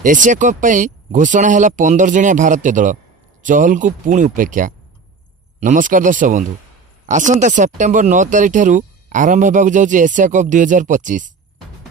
Asia cup घोषणा है 15 जणिया भारतीय दल चहल को पुणी उपेक्षा। नमस्कार दर्शक बंधु, आसंता सेप्टेम्बर 9 तारिख ठारू आरंभ होगा जाउछि एशिया कप 2025।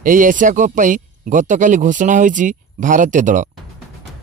यही एशिया कप गतकाली घोषणा होइछि भारतीय दल।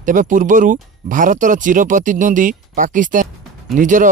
तेबे पूर्वरु भारतर चिर प्रतिद्वंदी पाकिस्तान निजर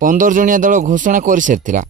15 जणिया दल घोषणा कर सारिथिला।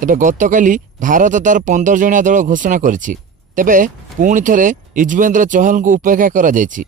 तेबे गतकाली भारत तार 15 जणिया दल घोषणा करिछि। तेबे पुणी थरे युजवेंद्र चहल को उपेक्षा करा जायछि।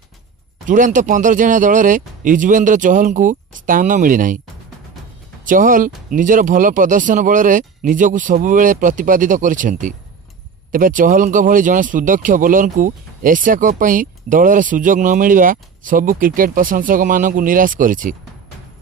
चूड़ांत 15 जणिया दल रे युजवेंद्र चहल को स्थान मिली नाही। चहल निजर भल प्रदर्शन बल रे निजको सबुबेले प्रतिपादित करिसेंती। तेबे चहल भली जड़े सुदक्ष बोलर को एशिया कप दल रे सुजोग न मिलवा सबु क्रिकेट प्रशंसक मानक निराश करिछि।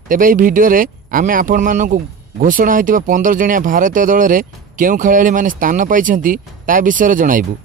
तेबे एही वीडियो रे आमे आपण मानक घोषणा होइतिबा 15 जणिया भारतीय दल रे केउ खेलाड़ी माने स्थान पाइछंती ता विषय जणाइबु।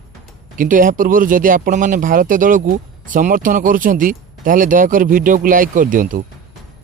किंतु यह पूर्व जदि आपण माने भारतीय दल को समर्थन करुछंती ताहले दयाकर वीडियो को लाइक कर दियंतु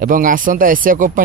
एवं आसंता एशिया कप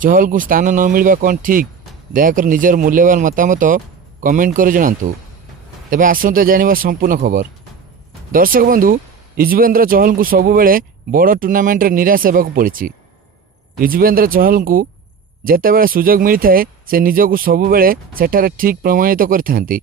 चहल को स्थान न मिलवा कौन ठीक दयाकर निजर मूल्यवान मतामत कमेंट कर जणांतु। तेबे आसंता जानिबा संपूर्ण खबर। दर्शक बंधु, युजवेंद्र चहल को सबुबेले बड़ टूर्नामेंट रे निराश हेबाकु पड़िछि। युजवेंद्र चहल को जेतेबेले सुजोग मिलता है से निजको सबुबेले सेठारे ठीक प्रमाणित करिथांती।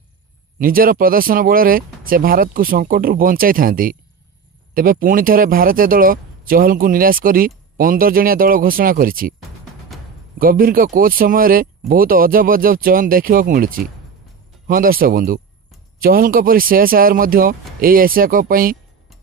निजर प्रदर्शन बल से भारत को संकट रु बंचाई थांती। तेबे पुणी थरे भारतीय दल चहल को निराश करी 15 जणिया दल घोषणा करिछि। गंभीर का कोच समय रे बहुत अजब अजब चयन देखा मिलुछि। हाँ दर्शक बंधु, चहल परी श्रेयस आयर मध्य एही एशिया कप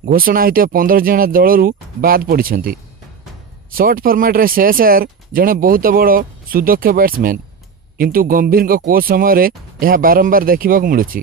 घोषणा होइतिबा 15 जणिया दलरू बाद पड़िछंती। शॉर्ट फॉर्मेट रे श्रेयस आयर जड़े बहुत बड़ सुदक्ष बैट्समैन, किंतु गंभीर का कोच समय रे यह बारंबार देखा मिलुछि।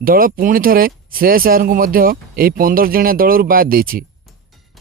दल पुणी थरे श्रेयस आयर को मध्य एही 15 जणिया दलरू बाद देछि।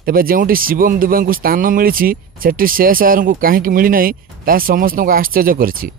तेबे जेउटी शिवम दुबे को स्थान मिली सेठी श्रेयस आयर को कहीं मिली नहीं ता समस्त को आश्चर्य करिछि।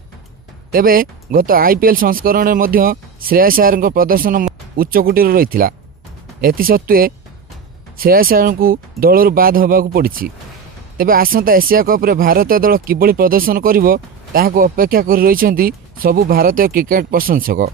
तेबे गत आईपीएल संस्करण में मध्य श्रेयस आयर को प्रदर्शन उच्चकोटी रही। एसत्वे श्रेयस आयर को दलरू बाद होबाकू पड़िछि। तेबे आसंता एशिया कप रे भारतीय दल किभली प्रदर्शन करिवो ताहाको अपेक्षा कर रहिछंती सबु भारतीय क्रिकेट प्रशंसक।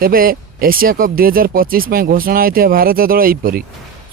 तेबे एशिया कप 2025 में घोषणा होइथिबा भारतीय दल एपरि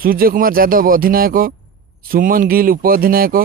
सूर्य कुमार यादव अधिनायक, सुमन गिल उप अधिनायक,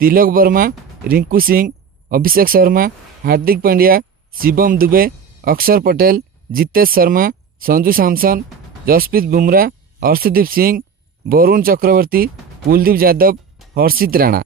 तिलक वर्मा, रिंकू सिंह, अभिषेक शर्मा, हार्दिक पांड्या, शिवम दुबे, अक्षर पटेल, जितेश शर्मा, संजू सैमसन, जसप्रीत बुमराह, अर्शदीप सिंह, वरुण चक्रवर्ती, कुलदीप यादव, हर्षित राणा।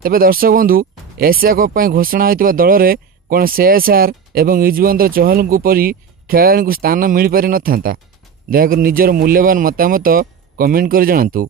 तेबे दर्शक बंधु, एशिया कप घोषणा होइतिबा दल रे कोन श्रेयस आयर एवं युजवेंद्र चहल को परी खेलाड़ी को स्थान मिल पारि नथांता। दयाकर निजर मूल्यवान मतामत कमेंट कर जणांतु।